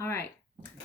All right.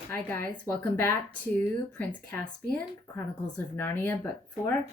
Hi, guys. Welcome back to Prince Caspian, Chronicles of Narnia, Book 4.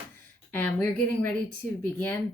And we're getting ready to begin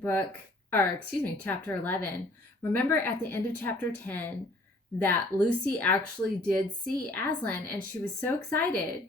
chapter 11. Remember at the end of chapter 10 that Lucy actually did see Aslan, and she was so excited.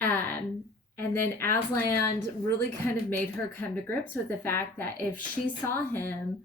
And then Aslan really kind of made her come to grips with the fact that if she saw him,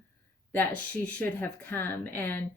that she should have come. And,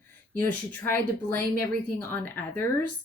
she tried to blame everything on others.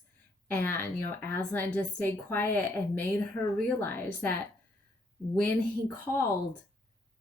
And, Aslan just stayed quiet and made her realize that when he called,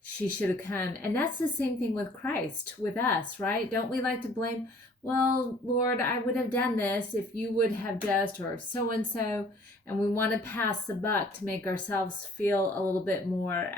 she should have come. And that's the same thing with Christ, with us, right? Don't we like to blame, well, Lord, I would have done this if you would have just, or so-and-so. And we want to pass the buck to make ourselves feel a little bit more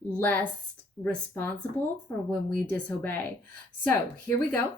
less responsible for when we disobey. So here we go.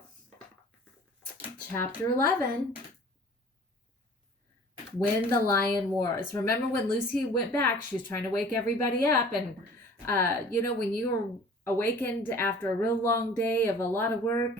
Chapter 11. When the Lion Wars. Remember when Lucy went back, she was trying to wake everybody up. And, when you are awakened after a real long day of a lot of work,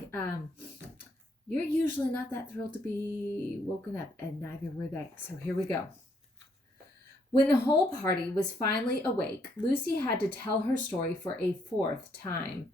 you're usually not that thrilled to be woken up, and neither were they. So here we go. When the whole party was finally awake, Lucy had to tell her story for a fourth time.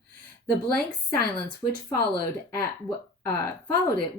The blank silence which followed it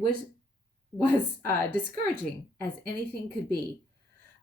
was discouraging as anything could be.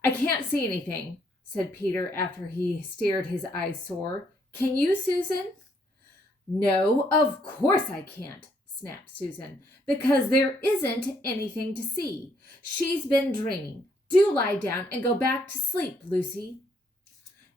"I can't see anything," said Peter after he stared his eyes sore. "Can you, Susan?" "No, of course I can't," snapped Susan, "because there isn't anything to see. She's been dreaming. Do lie down and go back to sleep, Lucy."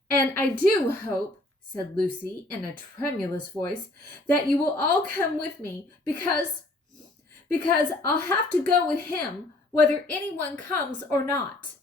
"And I do hope," said Lucy in a tremulous voice, "that you will all come with me because I'll have to go with him whether anyone comes or not."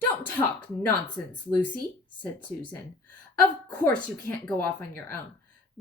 "Don't talk nonsense, Lucy," said Susan. "Of course you can't go off on your own.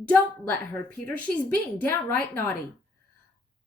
Don't let her, Peter. She's being downright naughty."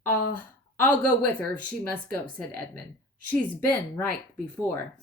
I'll go with her if she must go," said Edmund. "She's been right before."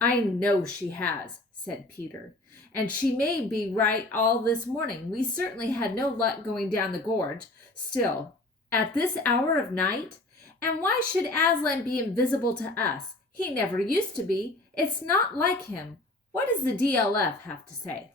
"I know she has," said Peter. "And she may be right all this morning. We certainly had no luck going down the gorge. Still, at this hour of night? And why should Aslan be invisible to us? He never used to be. It's not like him. What does the DLF have to say?"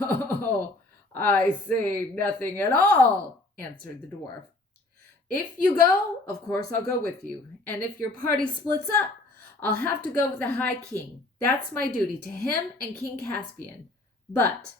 "Oh, I say nothing at all," answered the dwarf. "If you go, of course I'll go with you. And if your party splits up, I'll have to go with the High King. That's my duty to him and King Caspian. But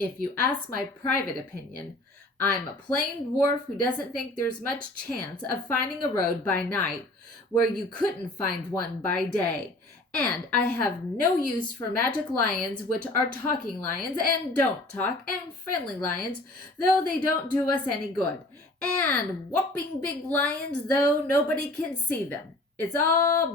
if you ask my private opinion, I'm a plain dwarf who doesn't think there's much chance of finding a road by night where you couldn't find one by day. And I have no use for magic lions, which are talking lions and don't talk, and friendly lions, though they don't do us any good, and whopping big lions, though nobody can see them. It's all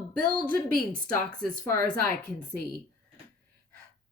bilge and beanstalks as far as I can see."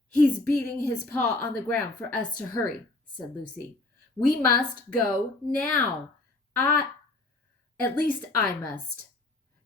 "He's beating his paw on the ground for us to hurry," said Lucy. "We must go now. At least I must."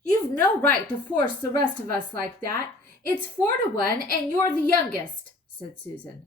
"You've no right to force the rest of us like that. It's 4-1, and you're the youngest," said Susan.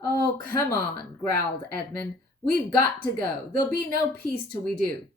"Oh, come on," growled Edmund. "We've got to go. There'll be no peace till we do."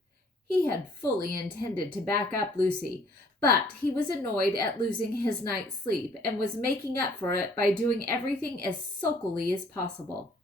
He had fully intended to back up Lucy, but he was annoyed at losing his night's sleep and was making up for it by doing everything as sulkily as possible.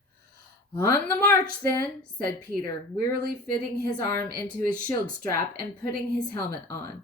"On the march, then," said Peter, wearily fitting his arm into his shield strap and putting his helmet on.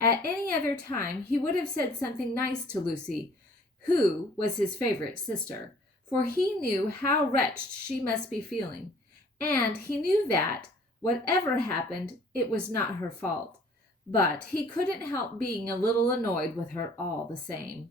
At any other time he would have said something nice to Lucy, who was his favorite sister, for he knew how wretched she must be feeling, and he knew that, whatever happened, it was not her fault. But he couldn't help being a little annoyed with her all the same.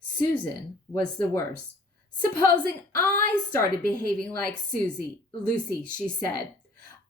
Susan was the worst. "Supposing I started behaving like Lucy," she said.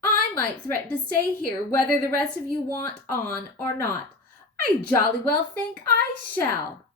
"I might threaten to stay here whether the rest of you want on or not. I jolly well think I shall."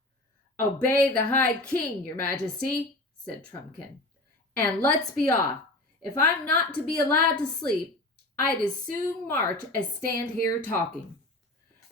"Obey the High King, your Majesty," said Trumpkin. "And let's be off. If I'm not to be allowed to sleep, I'd as soon march as stand here talking."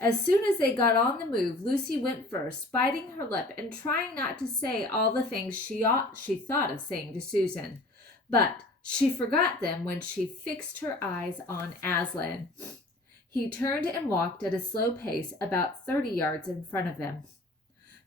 As soon as they got on the move, Lucy went first, biting her lip and trying not to say all the things she thought of saying to Susan. But she forgot them when she fixed her eyes on Aslan. He turned and walked at a slow pace about 30 yards in front of them.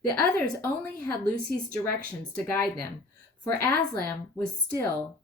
The others only had Lucy's directions to guide them, for Aslan was still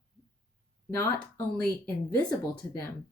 not only invisible to them,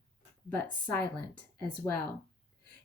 but silent as well.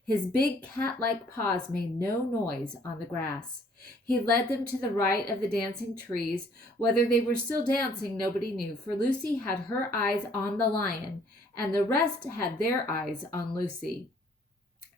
His big cat-like paws made no noise on the grass. He led them to the right of the dancing trees. Whether they were still dancing, nobody knew, for Lucy had her eyes on the lion, and the rest had their eyes on Lucy,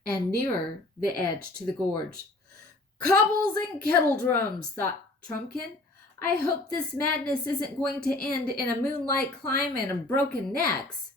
and nearer the edge to the gorge. Cobbles and kettle drums, thought Trumpkin. I hope this madness isn't going to end in a moonlight climb and broken necks.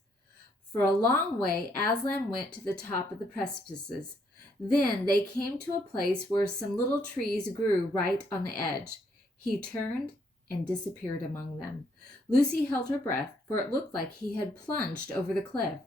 For a long way, Aslan went to the top of the precipices. Then they came to a place where some little trees grew right on the edge. He turned and disappeared among them. Lucy held her breath, for it looked like he had plunged over the cliff.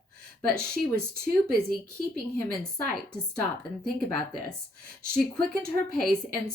But she was too busy keeping him in sight to stop and think about this. She quickened her pace and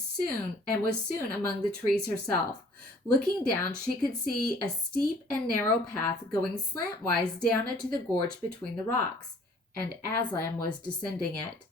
was soon among the trees herself. Looking down, she could see a steep and narrow path going slantwise down into the gorge between the rocks, and Aslan was descending it.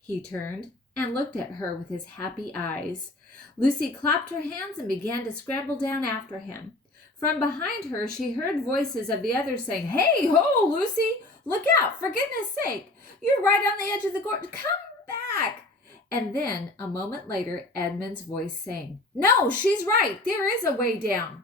He turned and looked at her with his happy eyes. Lucy clapped her hands and began to scramble down after him. From behind her, she heard voices of the others saying, Hey ho, Lucy! Look out, for goodness sake! You're right on the edge of the gorge. Come back! And then, a moment later, Edmund's voice saying, No, she's right. There is a way down.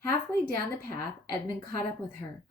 Halfway down the path, Edmund caught up with her.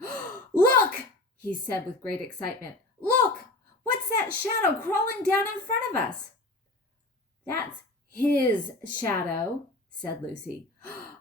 Look, he said with great excitement. Look, what's that shadow crawling down in front of us? That's his shadow, said Lucy.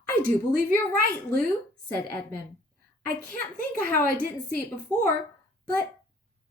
I do believe you're right, Lou, said Edmund. I can't think how I didn't see it before, but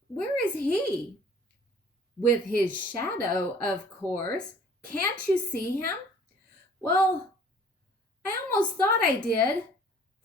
where is he? With his shadow, of course. Can't you see him? Well, I almost thought I did.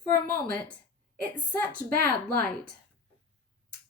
For a moment. It's such bad light.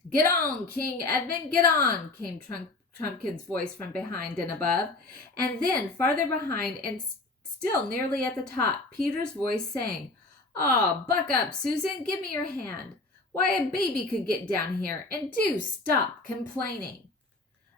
Get on, King Edmund, get on, came Trumpkin's voice from behind and above. And then, farther behind and still nearly at the top, Peter's voice saying, Oh, buck up, Susan, give me your hand. Why, a baby could get down here, and do stop complaining.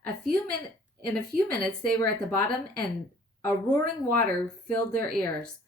In a few minutes, they were at the bottom, and a roaring water filled their ears.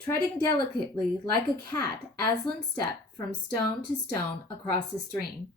Treading delicately like a cat, Aslan stepped from stone to stone across the stream.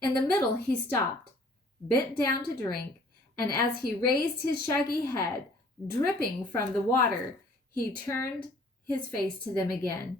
In the middle, he stopped, bent down to drink, and as he raised his shaggy head, dripping from the water, he turned his face to them again.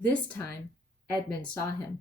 This time, Edmund saw him.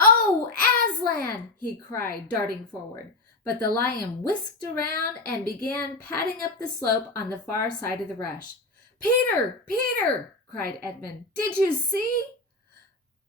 Oh, Aslan! He cried, darting forward. But the lion whisked around and began padding up the slope on the far side of the rush. Peter! Peter! Cried Edmund. Did you see?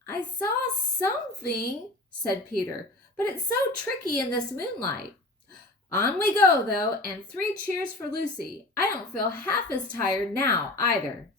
I saw something, said Peter, but it's so tricky in this moonlight. On we go, though, and 3 cheers for Lucy. I don't feel half as tired now, either.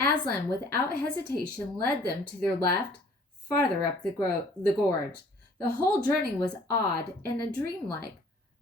Aslan, without hesitation, led them to their left, farther up the gorge. The whole journey was odd and dreamlike,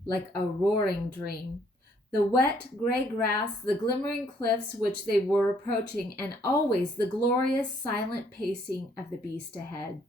like a roaring dream. The wet, gray grass, the glimmering cliffs which they were approaching, and always the glorious, silent pacing of the beast ahead.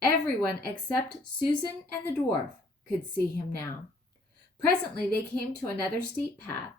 Everyone except Susan and the dwarf could see him now. Presently they came to another steep path,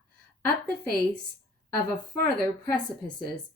up the face of a farther precipices.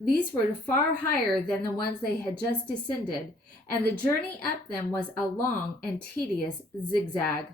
These were far higher than the ones they had just descended, and the journey up them was a long and tedious zigzag.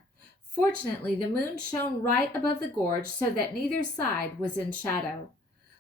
Fortunately, the moon shone right above the gorge, so that neither side was in shadow.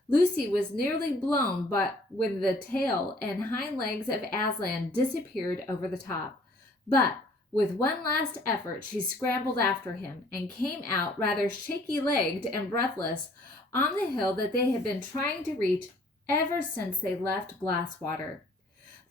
Lucy was nearly blown, but when the tail and hind legs of Aslan disappeared over the top. But with one last effort, she scrambled after him and came out rather shaky-legged and breathless on the hill that they had been trying to reach ever since they left Glasswater.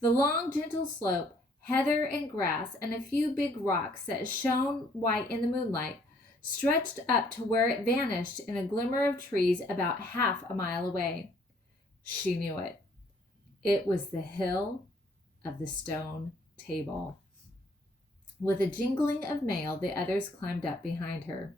The long, gentle slope, heather and grass, and a few big rocks that shone white in the moonlight stretched up to where it vanished in a glimmer of trees about half a mile away. She knew it. It was the hill of the stone table. With a jingling of mail, the others climbed up behind her.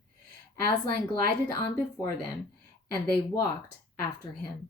Aslan glided on before them, and they walked after him.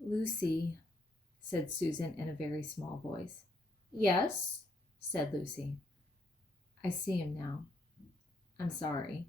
Lucy, said Susan in a very small voice. Yes, said Lucy. I see him now. I'm sorry.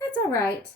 That's all right.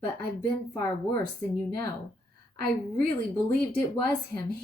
But I've been far worse than you know. I really believed it was him.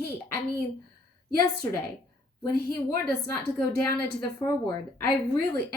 Yesterday, when he warned us not to go down into the forward, I really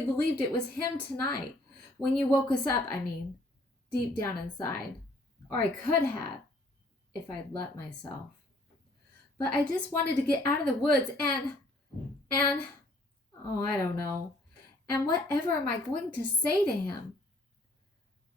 believed it was him tonight. When you woke us up, deep down inside. Or I could have, if I'd let myself. But I just wanted to get out of the woods oh, I don't know. And whatever am I going to say to him?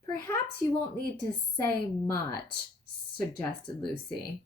Perhaps you won't need to say much, suggested Lucy.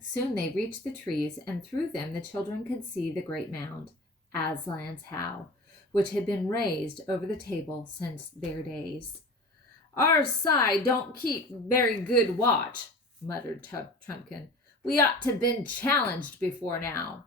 Soon they reached the trees, and through them the children could see the great mound, Aslan's house, which had been raised over the table since their days. Our side don't keep very good watch, muttered Trumpkin. We ought to have been challenged before now.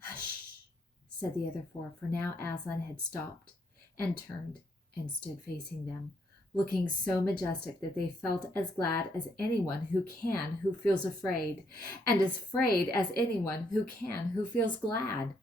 Hush, said the other four, for now Aslan had stopped and turned and stood facing them, looking so majestic that they felt as glad as anyone who feels afraid, and as afraid as anyone who feels glad.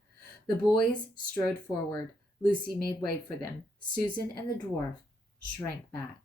The boys strode forward. Lucy made way for them. Susan and the dwarf shrank back.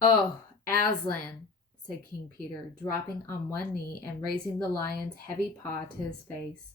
Oh, Aslan, said King Peter, dropping on one knee and raising the lion's heavy paw to his face.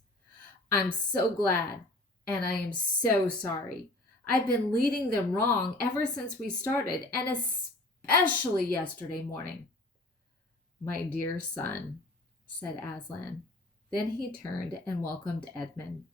I'm so glad, and I am so sorry. I've been leading them wrong ever since we started, and especially yesterday morning. My dear son, said Aslan. Then he turned and welcomed Edmund.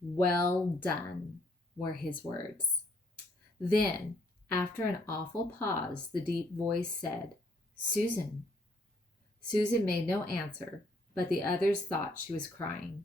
Well done, were his words. Then, after an awful pause, the deep voice said, Susan. Susan made no answer, but the others thought she was crying.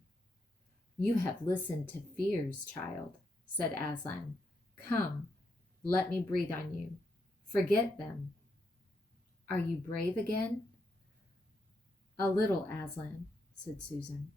You have listened to fears, child, said Aslan. Come, let me breathe on you. Forget them. Are you brave again? A little, Aslan, said Susan.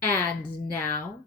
And now,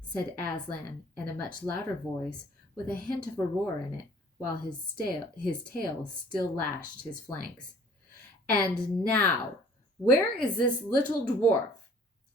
said Aslan in a much louder voice with a hint of a roar in it, while his tail still lashed his flanks. And now, where is this little dwarf?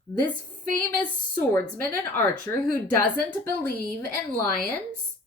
This famous swordsman and archer who doesn't believe in lions?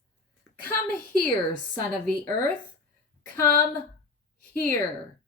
Come here, son of the earth. Come here.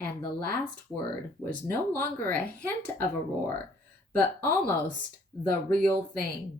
And the last word was no longer a hint of a roar, but almost the real thing.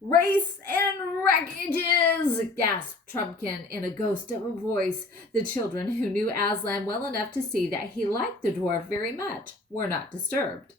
Race and wreckages, gasped Trumpkin in a ghost of a voice. The children, who knew Aslan well enough to see that he liked the dwarf very much, were not disturbed.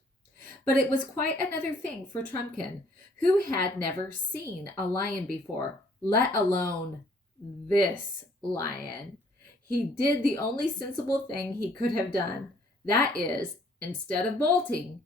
But it was quite another thing for Trumpkin, who had never seen a lion before, let alone this lion. He did the only sensible thing he could have done. That is, instead of bolting,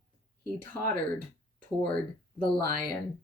he tottered toward the lion.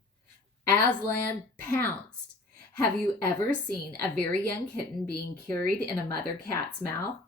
Aslan pounced. Have you ever seen a very young kitten being carried in a mother cat's mouth?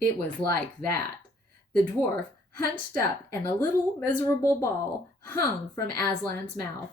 It was like that. The dwarf, hunched up, and a little miserable ball hung from Aslan's mouth.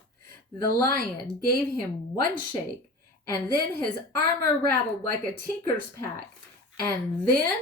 The lion gave him one shake, and then his armor rattled like a tinker's pack. And then,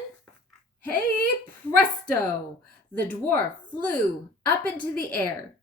hey presto, the dwarf flew up into the air.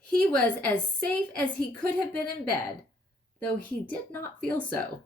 He was as safe as he could have been in bed, though he did not feel so.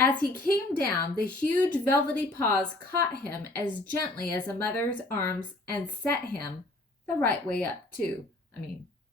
As he came down, the huge velvety paws caught him as gently as a mother's arms and set him the right way up, too.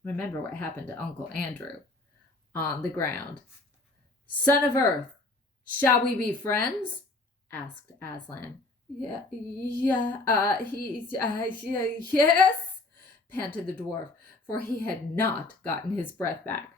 Remember what happened to Uncle Andrew. On the ground. Son of Earth, shall we be friends? Asked Aslan. Yes, panted the dwarf, for he had not gotten his breath back.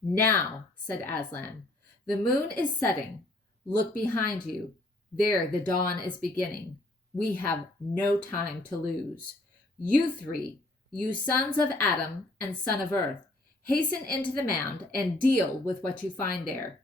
Now, said Aslan, the moon is setting. Look behind you. There the dawn is beginning. We have no time to lose. You three, you sons of Adam and son of Earth, hasten into the mound and deal with what you find there.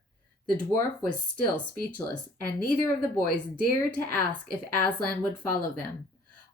The dwarf was still speechless, and neither of the boys dared to ask if Aslan would follow them.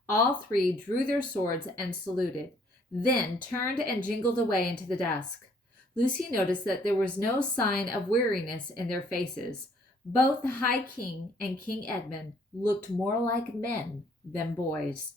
All three drew their swords and saluted, then turned and jingled away into the dusk. Lucy noticed that there was no sign of weariness in their faces. Both the High King and King Edmund looked more like men than boys.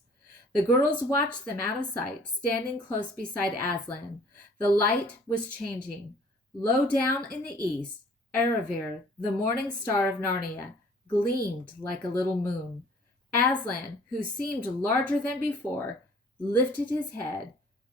The girls watched them out of sight, standing close beside Aslan. The light was changing. Low down in the east, Erebor, the morning star of Narnia, gleamed like a little moon. Aslan, who seemed larger than before, lifted his head,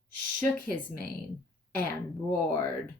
shook his mane, and roared.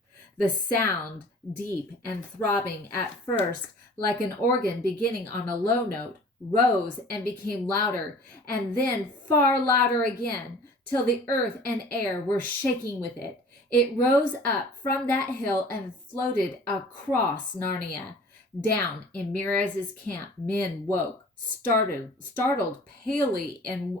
The sound, deep and throbbing at first, like an organ beginning on a low note, rose and became louder, and then far louder again, till the earth and air were shaking with it. It rose up from that hill and floated across Narnia. Down in Miraz's camp, men woke, startled palely, and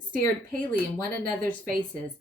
stared palely in one another's faces,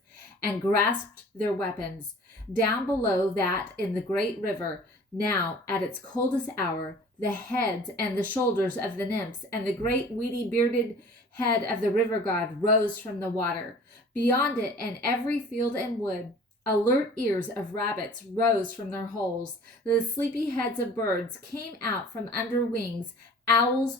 and grasped their weapons. Down below that in the great river, now at its coldest hour, the heads and the shoulders of the nymphs and the great weedy bearded head of the river god rose from the water. Beyond it, and every field and wood, alert ears of rabbits rose from their holes. The sleepy heads of birds came out from under wings. Owls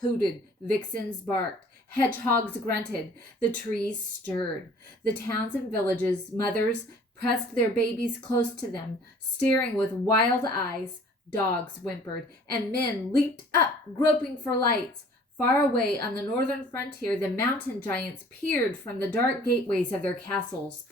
hooted, vixens barked, hedgehogs grunted. The trees stirred. The towns and villages, mothers pressed their babies close to them, staring with wild eyes. Dogs whimpered, and men leaped up, groping for lights. Far away on the northern frontier, the mountain giants peered from the dark gateways of their castles.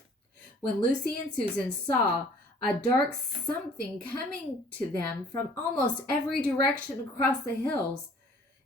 When Lucy and Susan saw a dark something coming to them from almost every direction across the hills,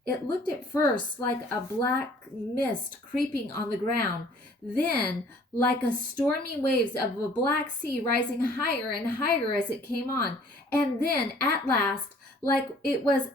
it looked at first like a black mist creeping on the ground, then like a stormy waves of a black sea rising higher and higher as it came on, and then at last like it was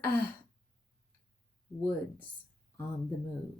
woods on the move.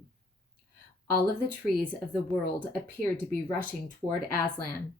All of the trees of the world appeared to be rushing toward Aslan.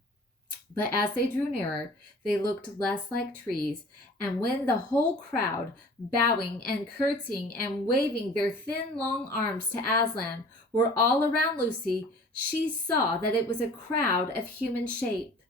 But as they drew nearer, they looked less like trees, and when the whole crowd, bowing and curtsying and waving their thin, long arms to Aslan, were all around Lucy, she saw that it was a crowd of human shape.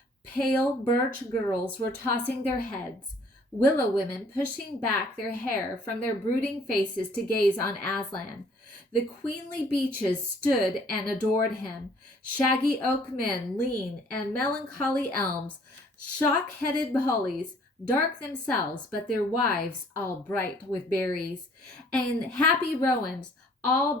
Pale birch girls were tossing their heads, willow women pushing back their hair from their brooding faces to gaze on Aslan. The queenly beeches stood and adored him. Shaggy oak men, lean and melancholy elms, shock-headed hollies, dark themselves, but their wives all bright with berries, and happy rowans all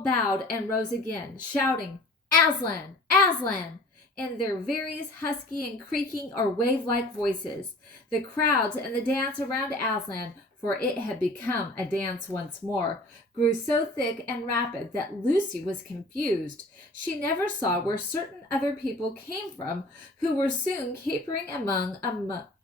bowed and rose again, shouting, Aslan, Aslan, in their various husky and creaking or wave-like voices. The crowds and the dance around Aslan, for it had become a dance once more, grew so thick and rapid that Lucy was confused. She never saw where certain other people came from, who were soon capering among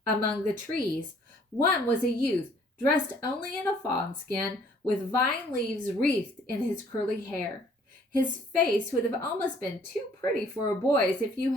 the trees. One was a youth, dressed only in a fawn skin, with vine leaves wreathed in his curly hair. His face would have almost been too pretty for a boy's if it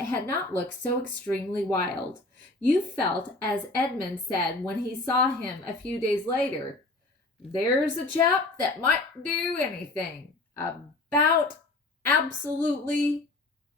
had not looked so extremely wild. You felt, as Edmund said when he saw him a few days later, there's a chap that might do anything, about absolutely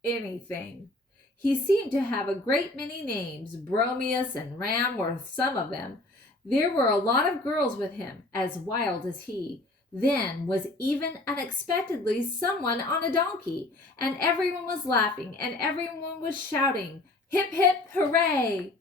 anything. He seemed to have a great many names. Bromius and Ram were some of them. There were a lot of girls with him, as wild as he. Then was even unexpectedly someone on a donkey, and everyone was laughing, and everyone was shouting, hip, hip, hooray!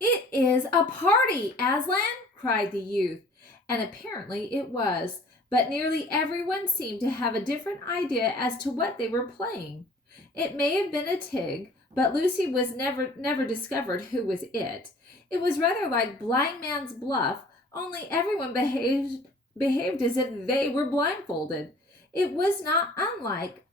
It is a party, Aslan, cried the youth, and apparently it was, but nearly everyone seemed to have a different idea as to what they were playing. It may have been a tig, but Lucy was never discovered who was it. It was rather like blind man's bluff, only everyone behaved as if they were blindfolded. It was not unlike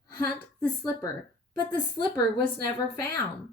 Hunt the Slipper, but the slipper was never found.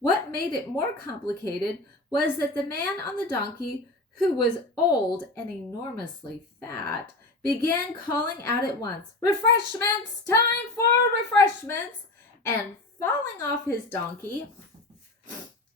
What made it more complicated was that the man on the donkey, who was old and enormously fat, began calling out at once, refreshments, time for refreshments, and falling off his donkey,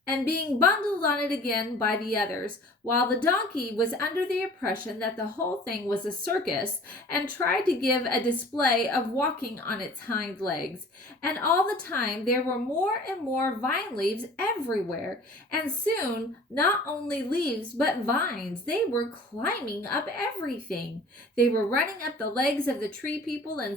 and being bundled on it again by the others, while the donkey was under the impression that the whole thing was a circus and tried to give a display of walking on its hind legs. And all the time there were more and more vine leaves everywhere, and soon not only leaves but vines. They were climbing up everything. They were running up the legs of the tree people and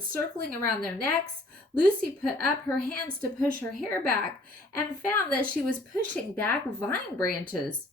circling around their necks. Lucy put up her hands to push her hair back and found that she was pushing back vine branches.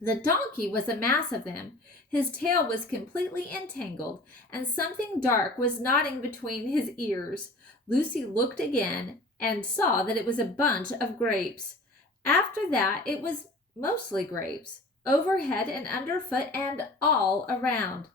The donkey was a mass of them. His tail was completely entangled, and something dark was knotting between his ears. Lucy looked again and saw that it was a bunch of grapes. After that, it was mostly grapes, overhead and underfoot and all around.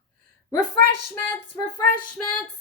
Refreshments! Refreshments!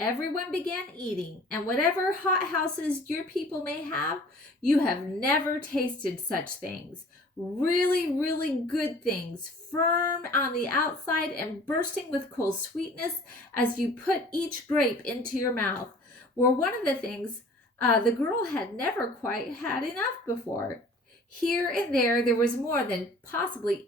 Everyone began eating, and whatever hot houses your people may have, you have never tasted such things. Really, really good things, firm on the outside and bursting with cool sweetness as you put each grape into your mouth, were one of the things the girl had never quite had enough before. Here and there was more than possibly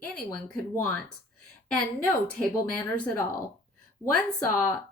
anyone could want, and no table manners at all. One saw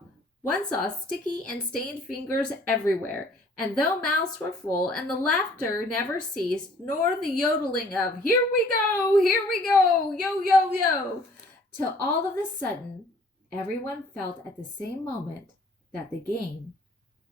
sticky and stained fingers everywhere, and though mouths were full and the laughter never ceased, nor the yodeling of here we go, yo, yo, yo, till all of a sudden everyone felt at the same moment that the game,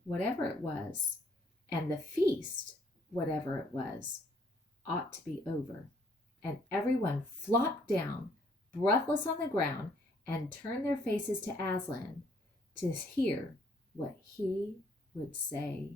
whatever it was, and the feast, whatever it was, ought to be over. And everyone flopped down, breathless on the ground, and turned their faces to Aslan to hear what he would say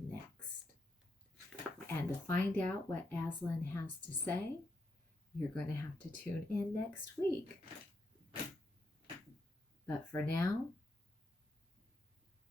next. And to find out what Aslan has to say, you're going to have to tune in next week. But for now,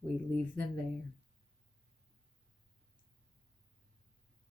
we leave them there.